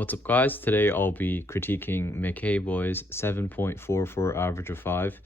What's up guys? Today I'll be critiquing mcakaboy's 7.44 average of 5.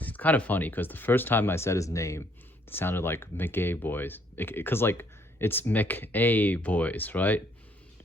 It's kind of funny because the first time I said his name, it sounded like mcakaboys. Because like, it's mcakaboys, right?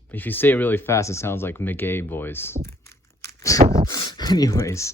But if you say it really fast, it sounds like mcakaboys. Anyways,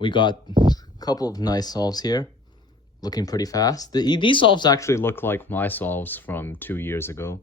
we got a couple of nice solves here. Looking pretty fast. These solves actually look like my solves from 2 years ago.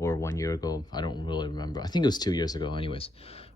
Or 1 year ago, I don't really remember. I think it was 2 years ago anyways.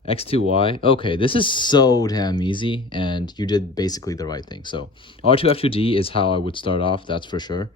X2Y, okay, this is so damn easy, and you did basically the right thing. So R2F2D is how I would start off, that's for sure.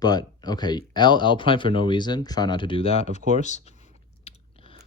But, okay, L prime for no reason, try not to do that, of course.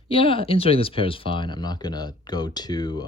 Yeah, inserting this pair is fine, I'm not gonna go too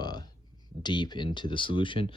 deep into the solution.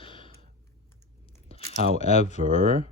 However,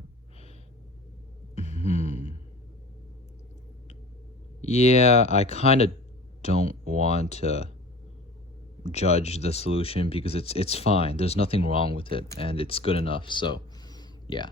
yeah, I kind of don't want to judge the solution because it's fine. There's nothing wrong with it, and it's good enough. So, yeah.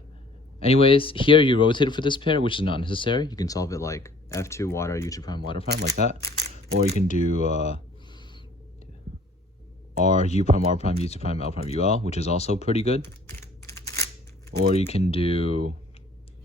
Anyways, here you rotated for this pair, which is not necessary. You can solve it like F2 water, U2 prime, water prime, like that. Or you can do R, U prime, R prime, U2 prime, L prime, UL, which is also pretty good. Or you can do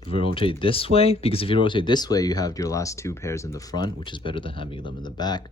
rotate this way, because if you rotate this way, you have your last two pairs in the front, which is better than having them in the back.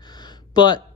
But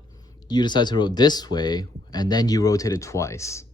you decide to rotate this way, and then you rotate it twice.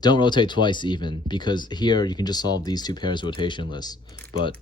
Don't rotate twice even, because here you can just solve these two pairs rotationless. But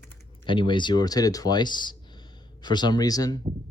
anyways, you rotated twice for some reason.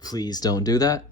Please don't do that.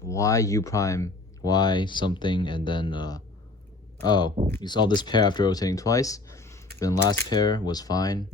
Y, U prime, Y something, and then oh, you solved this pair after rotating twice. Then last pair was fine.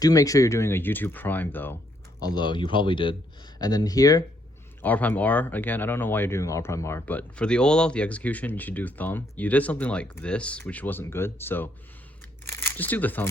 Do make sure you're doing a U2 prime though, although you probably did. And then here, R prime R again. I don't know why you're doing R prime R, but for the OLL, the execution, you should do thumb. You did something like this, which wasn't good, so just do the thumb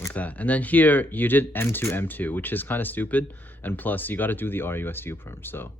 like that. And then here, you did M2 M2, which is kind of stupid. And plus, you got to do the RUSU perm. So,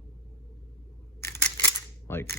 like,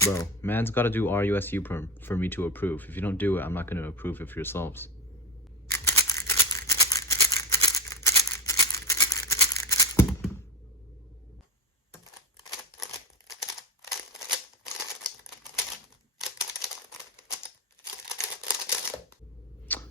bro, man's got to do RUSU perm for me to approve. If you don't do it, I'm not going to approve it for yourselves.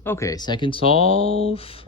Okay, second solve.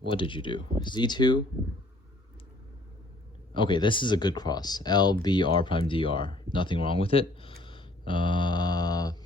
What did you do? Z2. Okay, this is a good cross. L, B, R prime, DR. Nothing wrong with it.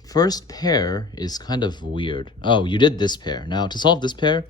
First pair is kind of weird. Oh, you did this pair. Now, to solve this pair,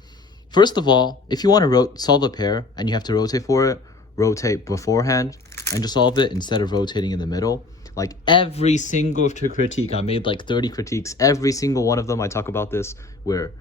first of all, if you want to solve a pair and you have to rotate for it, rotate beforehand and just solve it instead of rotating in the middle. Like every single critique, I made like 30 critiques. Every single one of them, I talk about this, where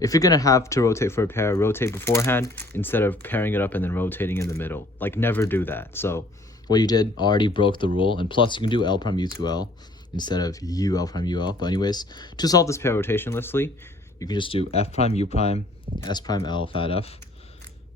if you're going to have to rotate for a pair, rotate beforehand instead of pairing it up and then rotating in the middle. Like, never do that. So, what you did already broke the rule. And plus, you can do L prime U2L instead of U L prime UL. But anyways, to solve this pair rotationlessly, you can just do F prime U prime, S prime L, fat F.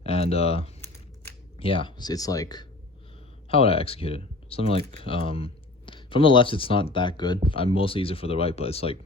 And, yeah, so it's like, how would I execute it? Something like, from the left, it's not that good. I mostly use it for the right, but it's like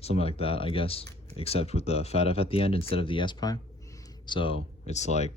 something like that, I guess. Except with the fat F at the end instead of the S prime. So it's like,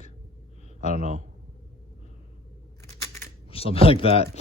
I don't know, something like that.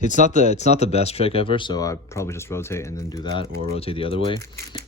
It's not the best trick ever, so I probably just rotate and then do that, or rotate the other way.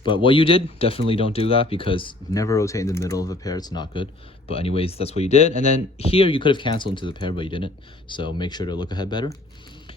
But what you did, definitely don't do that, because never rotate in the middle of a pair, it's not good. But anyways, that's what you did. And then here you could have canceled into the pair, but you didn't. So make sure to look ahead better.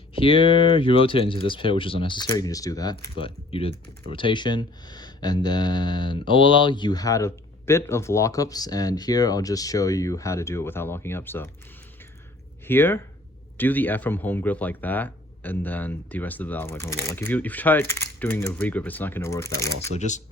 Here you rotate into this pair, which is unnecessary. You can just do that, but you did a rotation. And then OLL, you had a bit of lockups, and here I'll just show you how to do it without locking up. So here, do the F from home grip like that, and then the rest of the valve like normal. Like if you try doing a V-grip, it's not going to work that well. So just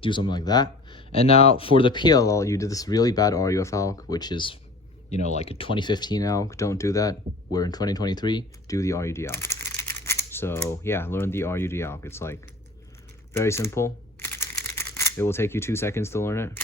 do something like that. And now for the PLL, you did this really bad RUF alk, which is, you know, like a 2015 alk. Don't do that. We're in 2023. Do the RUD alk. So yeah, learn the RUD alk. It's like very simple. It will take you 2 seconds to learn it,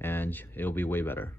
and it'll be way better.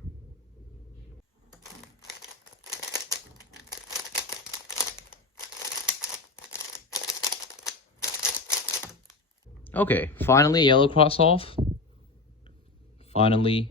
Okay, finally, yellow cross solve. Finally,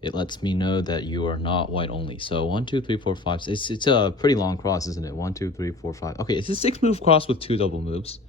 it lets me know that you are not white only. So 1, 2, 3, 4, 5. It's a pretty long cross, isn't it? 1, 2, 3, 4, 5. Okay, it's a 6-move cross with 2 double moves,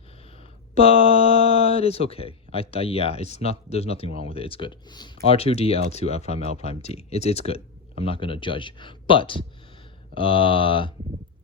but it's okay. Yeah, it's not. There's nothing wrong with it. It's good. R2D L2 F prime L prime T. It's good. I'm not gonna judge, but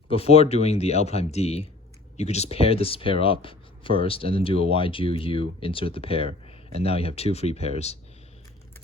before doing the L prime D, you could just pair this pair up first, and then do a YG U, insert the pair, and now you have 2 free pairs,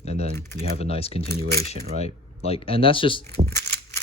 and then you have a nice continuation, right? Like, and that's just,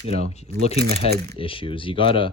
you know, looking ahead issues. You gotta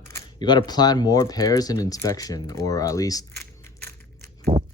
plan more pairs in inspection, or at least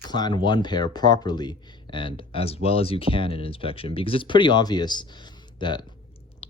plan one pair properly and as well as you can in inspection, because it's pretty obvious that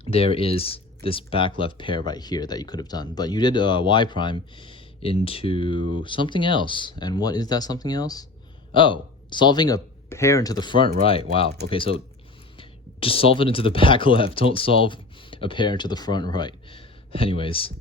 there is this back left pair right here that you could have done, but you did Y prime into something else. And what is that something else? Oh, solving a pair into the front right. Wow. Okay, so just solve it into the back left. Don't solve a pair into the front right. Anyways,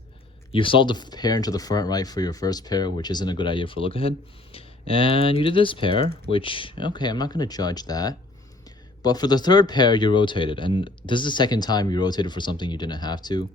you solved a pair into the front right for your first pair, which isn't a good idea for look ahead. And you did this pair, which, okay, I'm not going to judge that. But for the third pair, you rotated. And this is the second time you rotated for something you didn't have to.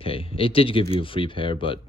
Okay, it did give you a free pair, but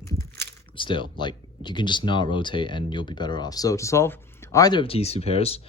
still, like, you can just not rotate and you'll be better off. So to solve either of these 2 pairs,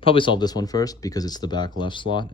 probably solve this one first because it's the back left slot.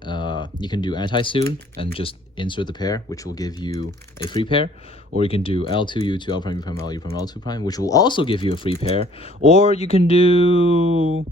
You can do anti-soon and just insert the pair, which will give you a free pair. Or you can do L2, U2, L prime, U prime, L, U prime, L2 prime, which will also give you a free pair. Or you can do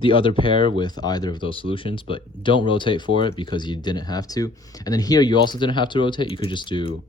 the other pair with either of those solutions, but don't rotate for it because you didn't have to. And then here, you also didn't have to rotate. You could just do,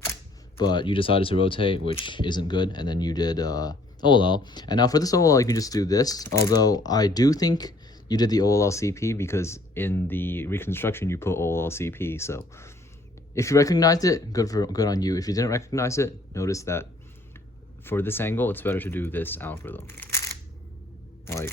but you decided to rotate, which isn't good. And then you did OLL. And now for this OLL, you can just do this. Although I do think you did the OLL CP because in the reconstruction, you put OLL CP. So if you recognized it, good on you. If you didn't recognize it, notice that for this angle, it's better to do this algorithm. Like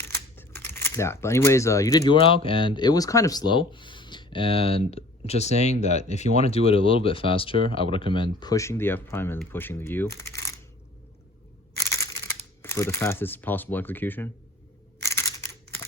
that. But anyways, you did your alg, and it was kind of slow. And just saying that if you want to do it a little bit faster, I would recommend pushing the F prime and pushing the U for the fastest possible execution.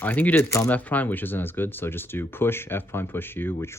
I think you did thumb F prime, which isn't as good, so just do push F prime, push U, which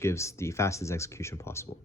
gives the fastest execution possible,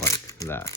like that.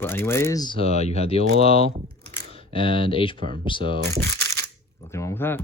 But anyways, you had the OLL and H perm, so nothing wrong with that.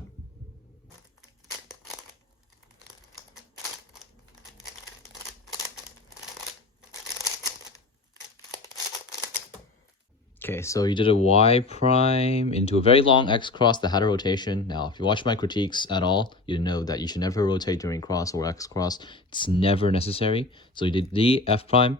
Okay, so you did a Y prime into a very long X cross that had a rotation. Now, if you watch my critiques at all, you know that you should never rotate during cross or X cross. It's never necessary. So you did D, F prime,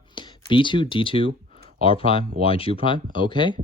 B2, D2, R prime, Y, G prime. Okay.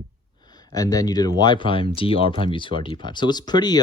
And then you did a Y prime, D, R prime, U2, R, D prime. So it's pretty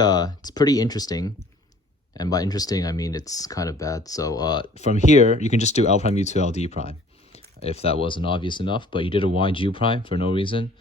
interesting. And by interesting, I mean it's kind of bad. So from here, you can just do L prime, U2, L, D prime, if that wasn't obvious enough. But you did a Y, G prime for no reason.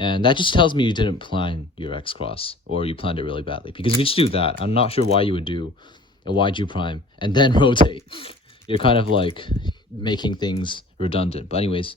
And that just tells me you didn't plan your X cross, or you planned it really badly. Because if you just do that, I'm not sure why you would do a YG prime and then rotate. You're kind of like making things redundant. But anyways,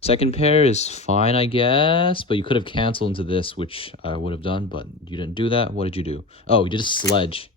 second pair is fine, I guess. But you could have canceled into this, which I would have done, but you didn't do that. What did you do? Oh, you did a sledge.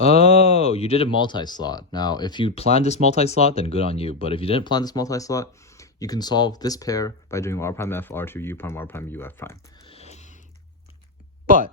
Oh, you did a multi-slot. Now, if you planned this multi-slot, then good on you. But if you didn't plan this multi-slot, you can solve this pair by doing R prime F, R2, U prime, R prime, U, F prime. But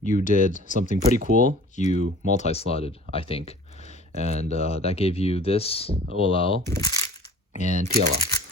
you did something pretty cool. You multi-slotted, I think. And that gave you this OLL and PLL.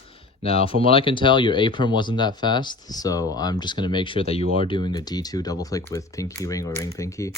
Now, from what I can tell, your A perm wasn't that fast. So I'm just going to make sure that you are doing a D2 double flick with pinky ring or ring pinky.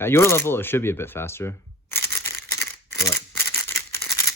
At your level, it should be a bit faster. But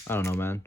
I don't know, man.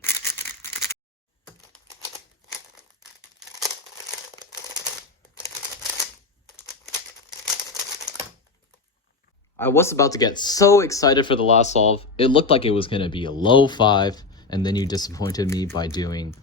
I was about to get so excited for the last solve. It looked like it was going to be a low 5, and then you disappointed me by doing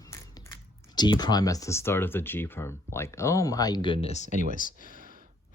D prime at the start of the G perm. Like, oh my goodness. Anyways,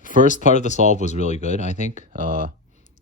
first part of the solve was really good, I think.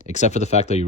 Except for the fact that you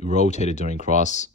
rotated during cross.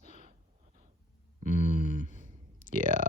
Yeah.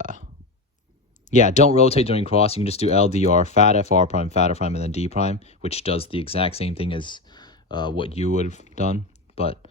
Yeah, don't rotate during cross. You can just do LDR, fat FR prime, fat F prime, and then D prime, which does the exact same thing as what you would have done. But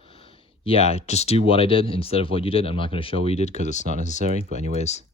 yeah, just do what I did instead of what you did. I'm not going to show what you did because it's not necessary. But anyways,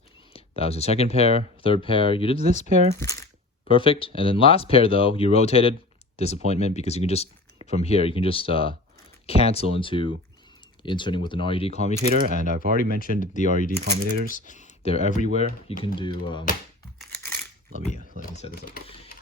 that was your second pair. Third pair, you did this pair. Perfect. And then last pair, though, you rotated. Disappointment, because you can just, from here, you can just cancel into inserting with an RUD commutator. And I've already mentioned the RUD commutators. They're everywhere. You can do, let me set this up.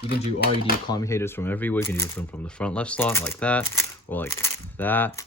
You can do RUD commutators from everywhere. You can do them from the front left slot like that, or like that,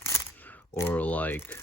or like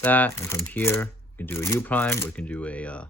that. And from here, you can do a U prime, or you can do a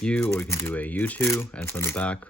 U, or you can do a U2. And from the back,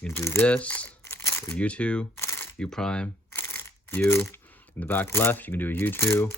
you can do this, or U2, U prime, U. In the back left, you can do a U2,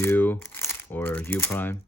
U, or U prime.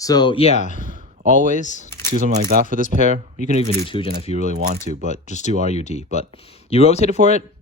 So yeah, always do something like that for this pair. You can even do 2-gen if you really want to, but just do RUD. But you rotated for it,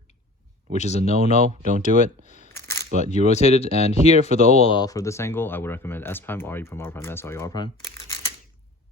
which is a no-no. Don't do it. But you rotated, and here for the OLL, for this angle, I would recommend S prime, RU prime, R prime, S, RU, R prime.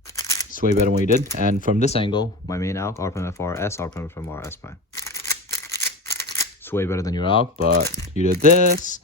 It's way better than what you did. And from this angle, my main alg, R prime, FR, S, R prime, FR, S prime. It's way better than your alg, but you did this.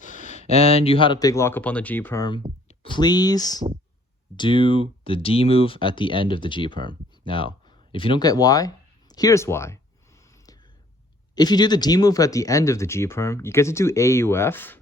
And you had a big lockup on the G perm. Please do the D move at the end of the G perm. Now, if you don't get why, here's why. If you do the D move at the end of the G perm, you get to do AUF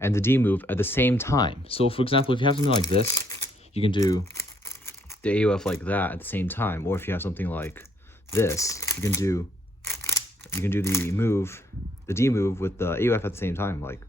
and the D move at the same time. So for example, if you have something like this, you can do the AUF like that at the same time. Or if you have something like this, you can do the D move with the AUF at the same time, like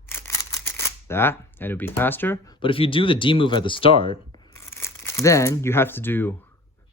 that, and it'll be faster. But if you do the D move at the start, then you have to do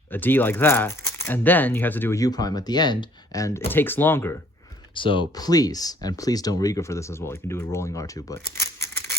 a D like that, and then you have to do a U prime at the end, and it takes longer. So please, and please don't regret for this as well. You can do a rolling R2, but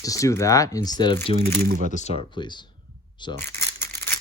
just do that instead of doing the D move at the start, please. So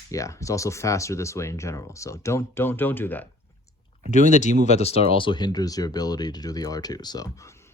yeah, it's also faster this way in general. So don't do that. Doing the D move at the start also hinders your ability to do the R2, so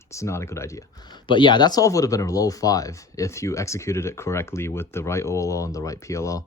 it's not a good idea. But yeah, that solve would have been a low 5 if you executed it correctly with the right OLL and the right PLL.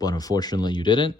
But unfortunately, you didn't.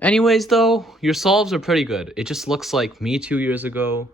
Anyways, though, your solves are pretty good. It just looks like me 2 years ago,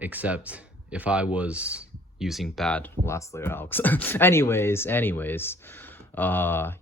except if I was using bad last layer algs. anyways,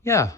yeah.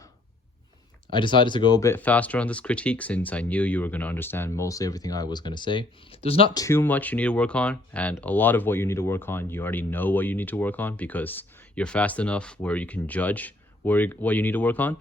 I decided to go a bit faster on this critique since I knew you were going to understand mostly everything I was going to say. There's not too much you need to work on, and a lot of what you need to work on, you already know what you need to work on because you're fast enough where you can judge what you need to work on.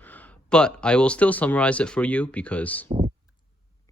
But I will still summarize it for you because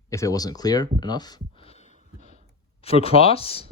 if it wasn't clear enough. For cross,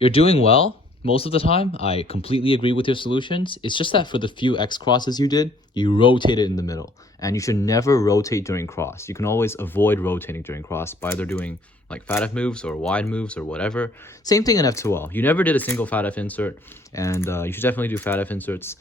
you're doing well most of the time. I completely agree with your solutions. It's just that for the few X crosses you did, you rotated in the middle. And you should never rotate during cross. You can always avoid rotating during cross by either doing like fat F moves or wide moves or whatever. Same thing in F2L. You never did a single fat F insert, and you should definitely do fat F inserts.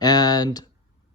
And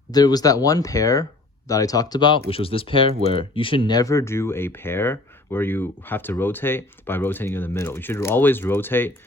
there was that one pair that I talked about, which was this pair, where you should never do a pair where you have to rotate by rotating in the middle. You should always rotate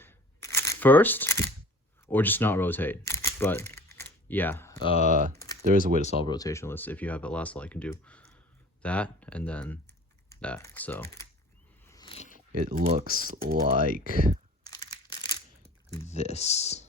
first or just not rotate. But yeah, there is a way to solve rotation lists. If you have a last law, you can do that and then that. So it looks like this.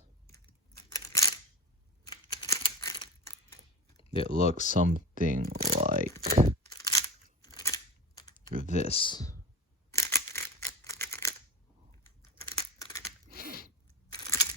It looks something like this.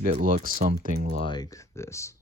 It looks something like this.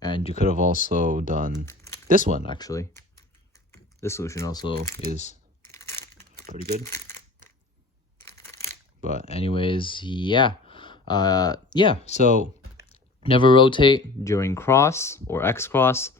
And you could have also done this one, actually. This solution also is pretty good. But anyways, yeah. So never rotate during cross or X cross,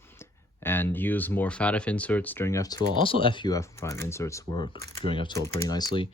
and use more fat F inserts during F2L. Also, FUF prime inserts work during F2L pretty nicely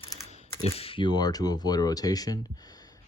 if you are to avoid a rotation.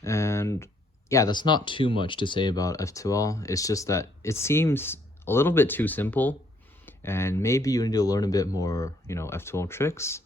And yeah, that's not too much to say about F2L. It's just that it seems a little bit too simple, and maybe you need to learn a bit more, F2L tricks.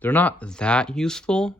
They're not that useful,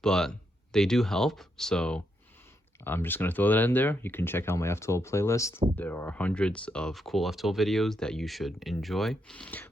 but they do help. So I'm just going to throw that in there. You can check out my F12 playlist. There are hundreds of cool F12 videos that you should enjoy.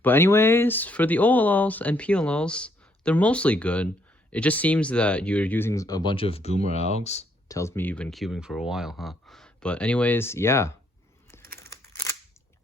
But anyways, for the OLLs and PLLs, they're mostly good. It just seems that you're using a bunch of boomer algs. Tells me you've been cubing for a while, huh? But anyways, yeah.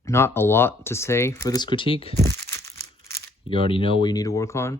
Not a lot to say for this critique. You already know what you need to work on.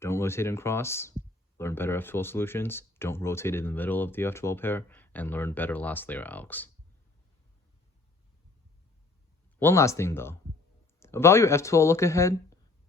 Don't rotate and cross. Learn better F12 solutions. Don't rotate in the middle of the F12 pair. And learn better last layer algs. One last thing though. About your F12 look ahead,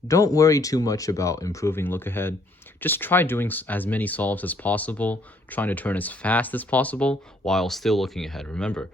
don't worry too much about improving look ahead. Just try doing as many solves as possible, trying to turn as fast as possible while still looking ahead. Remember,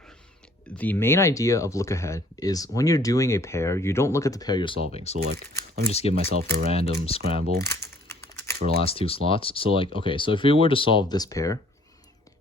the main idea of look ahead is when you're doing a pair, you don't look at the pair you're solving. So like, let me just give myself a random scramble for the last 2 slots. So like, okay, so if you were to solve this pair,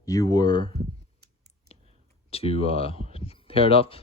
you were to pair it up,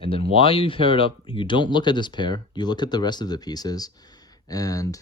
and then while you pair it up, you don't look at this pair, you look at the rest of the pieces, and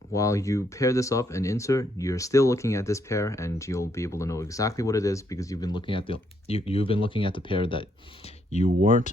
while you pair this up and insert, you're still looking at this pair, and you'll be able to know exactly what it is because you've been looking at the pair that you weren't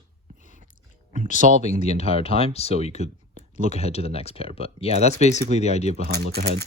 solving the entire time, so you could look ahead to the next pair. But yeah, that's basically the idea behind look ahead,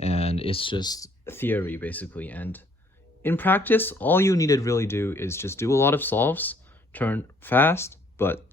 and it's just theory basically. And in practice, all you need to really do is just do a lot of solves, turn fast, but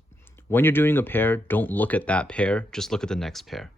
when you're doing a pair, don't look at that pair, just look at the next pair.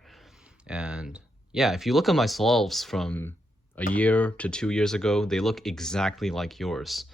And yeah, if you look at my solves from a year to 2 years ago, they look exactly like yours.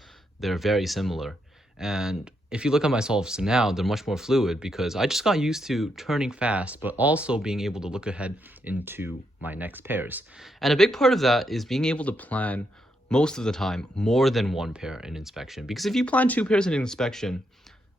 They're very similar. And if you look at my solves now, they're much more fluid because I just got used to turning fast, but also being able to look ahead into my next pairs. And a big part of that is being able to plan most of the time more than one pair in inspection. Because if you plan 2 pairs in inspection,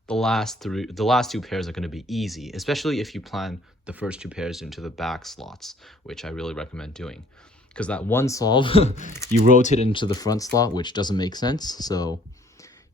the last 2 pairs are going to be easy, especially if you plan the first 2 pairs into the back slots, which I really recommend doing. Because that one solve, you rotate into the front slot, which doesn't make sense. So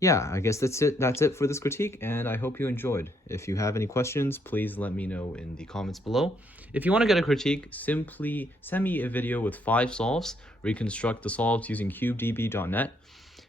yeah, I guess that's it for this critique, and I hope you enjoyed. If you have any questions, please let me know in the comments below. If you want to get a critique, simply send me a video with 5 solves, reconstruct the solves using cubedb.net,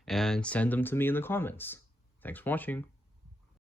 and send them to me in the comments. Thanks for watching.